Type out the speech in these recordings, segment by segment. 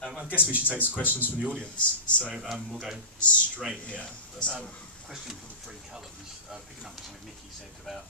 I guess we should take some questions from the audience. So we'll go straight here. Question for the three colours. Picking up on something Nikki said about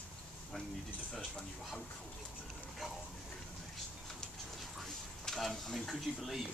when you did the first one, you were hopeful to go on and do the next two or three. I mean, could you believe,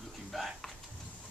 looking back,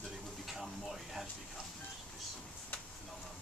that it would become what it has become, this sort of phenomenon,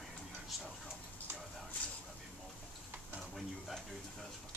where, you know, Star Trek, go at that hotel, a bit more, when you were back doing the first one?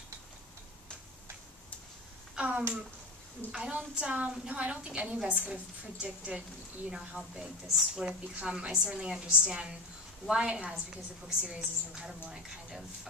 I don't think any of us could have predicted, you know, how big this would have become. I certainly understand why it has, because the book series is incredible and it kind of,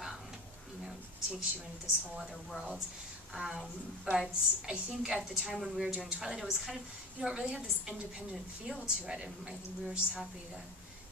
you know, takes you into this whole other world. But I think at the time when we were doing Twilight, it was kind of, you know, it really had this independent feel to it, and I think we were just happy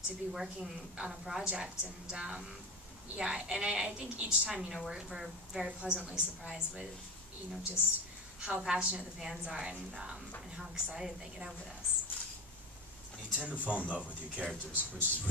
to be working on a project. And yeah, and I think each time, you know, we're very pleasantly surprised with, you know, just how passionate the fans are and how excited they get over this. You tend to fall in love with your characters, which is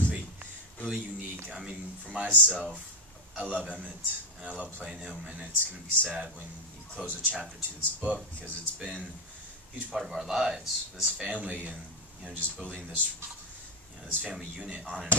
really unique. I mean, for myself, I love Emmett, and I love playing him, and it's going to be sad when you close a chapter to this book, because it's been a huge part of our lives, this family, and, you know, just building this, you know, this family unit on and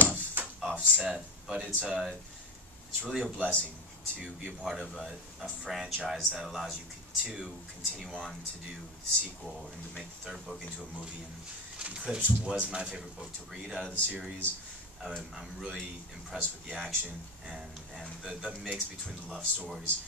off set. But it's really a blessing to be a part of a franchise that allows you to continue on to do the sequel and to make the third book into a movie. And Eclipse was my favorite book to read out of the series. I'm really impressed with the action and the mix between the love stories.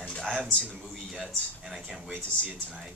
And I haven't seen the movie yet, and I can't wait to see it tonight.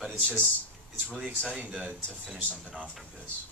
But it's really exciting to finish something off like this.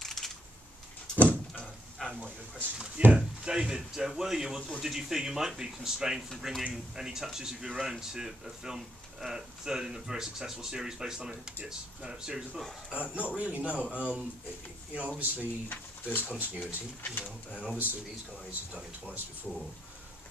Anne, what your question? Yeah, David, were you, or did you feel you might be constrained from bringing any touches of your own to a film third in a very successful series based on a series of books? Not really, no. You know, obviously there's continuity, you know, and obviously these guys have done it twice before,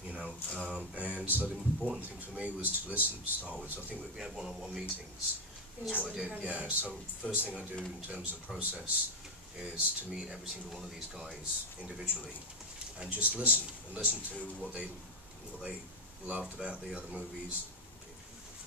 you know, and so the important thing for me was to listen to start with. So I think we had one-on-one meetings. That's what I did, yeah. So first thing I do in terms of process is to meet every single one of these guys individually and just listen to what they loved about the other movies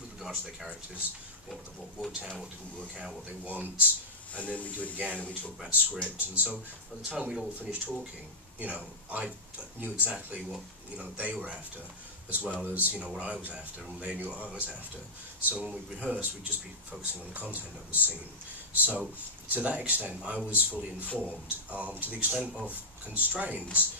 with regards to their characters, what worked out, what didn't work out, what they want, and then we do it again and we talk about script. And so by the time we'd all finished talking, you know, I knew exactly what, you know, they were after, as well as, you know, what I was after, and they knew what I was after. So when we rehearsed, we'd just be focusing on the content of the scene. So to that extent, I was fully informed. To the extent of constraints,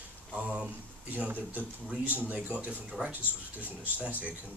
you know, the reason they got different directors was different aesthetic, and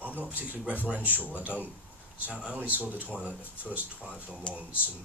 I'm not particularly referential. I only saw the first Twilight film once, and,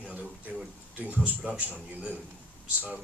you know, they were doing post-production on New Moon, so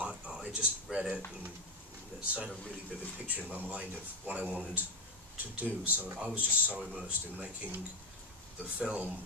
I just read it and it set a really vivid picture in my mind of what I wanted to do. So I was just so immersed in making the film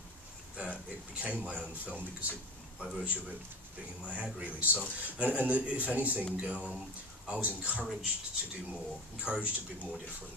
that it became my own film, because by virtue of it being in my head, really. So, and if anything, I was encouraged to do more, encouraged to be more different.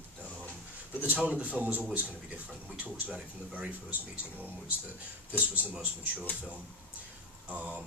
But the tone of the film was always going to be different. We talked about it from the very first meeting onwards, that this was the most mature film,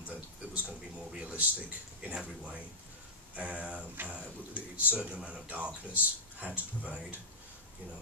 that it was going to be more realistic in every way. A certain amount of darkness had to pervade, you know.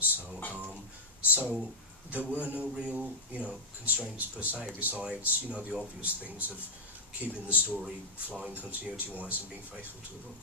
So there were no real, you know, constraints per se, besides, you know, the obvious things of keeping the story flowing continuity-wise and being faithful to the book.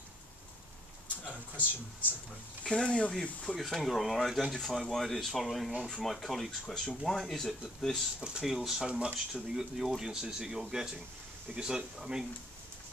Question, second one. Can any of you put your finger on or identify why it is, following on from my colleague's question, why is it that this appeals so much to the audiences that you're getting? Because, I mean,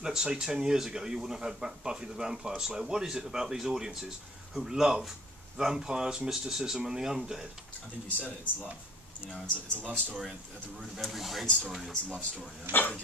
let's say 10 years ago you wouldn't have had Buffy the Vampire Slayer. What is it about these audiences who love vampires, mysticism and the undead? I think you said it, it's love. You know, it's a love story. At the root of every great story, it's a love story. And I think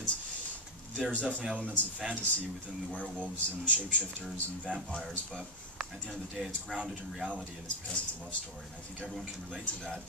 there's definitely elements of fantasy within the werewolves and shapeshifters and vampires, but at the end of the day, it's grounded in reality, and it's because it's a love story. And I think everyone can relate to that.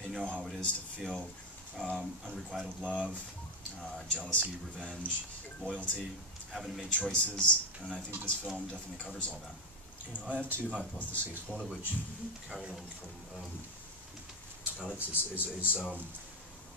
They know how it is to feel unrequited love, jealousy, revenge, loyalty, having to make choices, and I think this film definitely covers all that. Yeah, I have two hypotheses, one of which, carrying on from Alex's,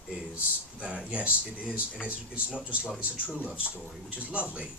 is that, yes, it is, and it's not just love, it's a true love story, which is lovely.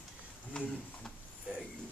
I mean,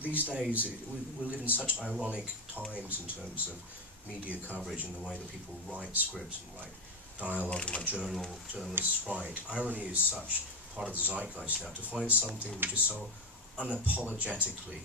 these days, we live in such ironic times in terms of media coverage and the way that people write scripts and write dialogue and my journalists write. Irony is such part of the zeitgeist now. To find something which is so unapologetically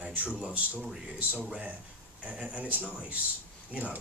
a true love story is so rare, and it's nice, you know.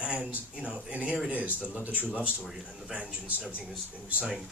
And you know, and here it is, the true love story and the vengeance and everything is saying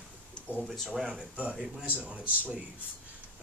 orbits around it, but it wears it on its sleeve.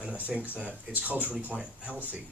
And I think that it's culturally quite healthy,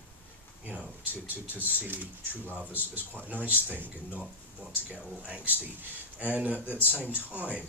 you know, to see true love as quite a nice thing and not to get all angsty. And at the same time,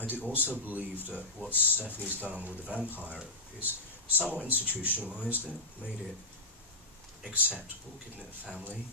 I do also believe that what Stephanie's done with the vampire is somewhat institutionalised it, made it acceptable, given it a family,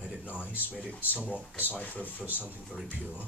made it nice, made it somewhat a cipher for something very pure.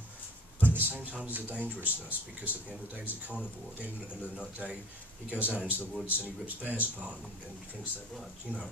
But at the same time, there's a dangerousness, because at the end of the day, he's a carnivore. At the end of the day, he goes out into the woods and he rips bears apart and drinks their blood, you know.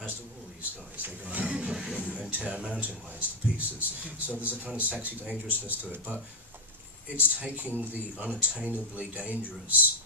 As do all these guys, they go out and tear mountain lions to pieces. So there's a kind of sexy dangerousness to it, but it's taking the unattainably dangerous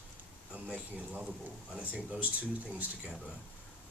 and making it lovable. And I think those two things together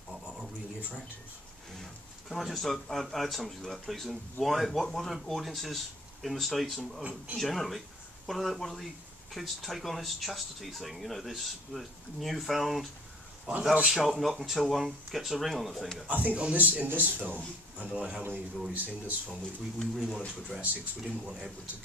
are really attractive. You know? Can I just add something to that, please? And why? What are audiences in the States and generally? What are the kids take on this chastity thing? You know, the newfound. Thou shalt not until one gets a ring on the finger. I think in this film, I don't know how many of you have already seen this film, we really wanted to address it because we didn't want Edward to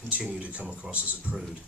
continue to come across as a prude.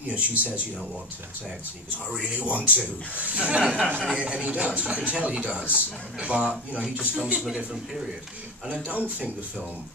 You know, she says you don't want to have sex, and he goes, I really want to. And he does, you can tell he does. But, you know, he just comes from a different period. And I don't think the film,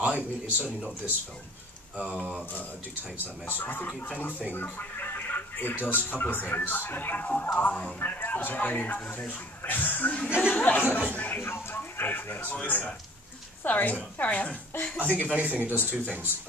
it's certainly not this film, dictates that message. I think, if anything, it does a couple of things. Is that alien communication? Sorry, carry on. I think, if anything, it does two things.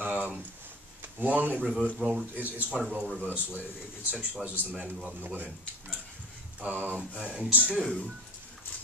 One, it's quite a role reversal. It sexualizes the men rather than the women. And two,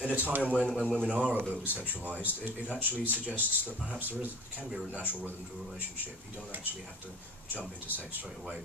at a time when women are overtly sexualized, it actually suggests that perhaps there can be a natural rhythm to a relationship. You don't actually have to jump into sex straight away,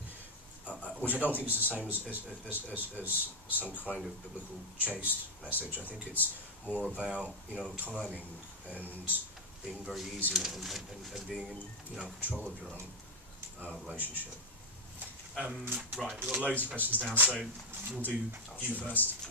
which I don't think is the same as some kind of biblical chaste message. I think it's more about, you know, timing and being very easy and being in, you know, control of your own relationship. Right, we've got loads of questions now, so we'll do you first.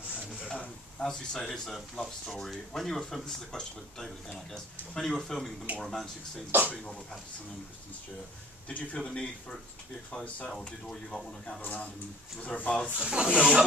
As you say, it is a love story. When you were filming, this is a question for David again, I guess. When you were filming the more romantic scenes between Robert Pattinson and Kristen Stewart, did you feel the need for it to be a closed set, or did all you lot want to gather around and was there a buzz? Was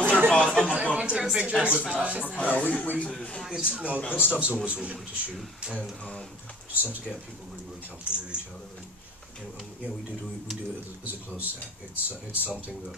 there a buzz? Oh my God! That stuff's always awkward to shoot, and just have to get people really, really comfortable with each other. And yeah, we do it as a closed set. It's something that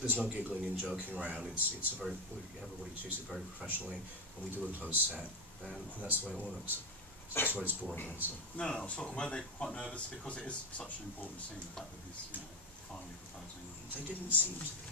there's no giggling and joking around. Everybody treats it very professionally, and we do a closed set, and that's the way it works. So that's why it's boring answer. No. Sort of, were they quite nervous because it is such an important scene? The fact that he's, you know, finally proposing. They didn't seem to be.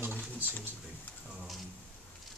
No, they didn't seem to be.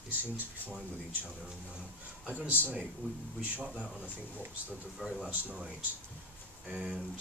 They seemed to be fine with each other. And I got to say, we shot that on, I think, what was the very last night. And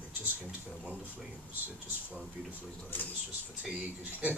it just came together wonderfully. It just flowed beautifully. Whether it was just fatigue, I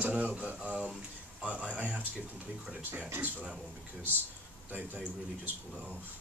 don't know. But I have to give complete credit to the actors for that one, because they really just pulled it off.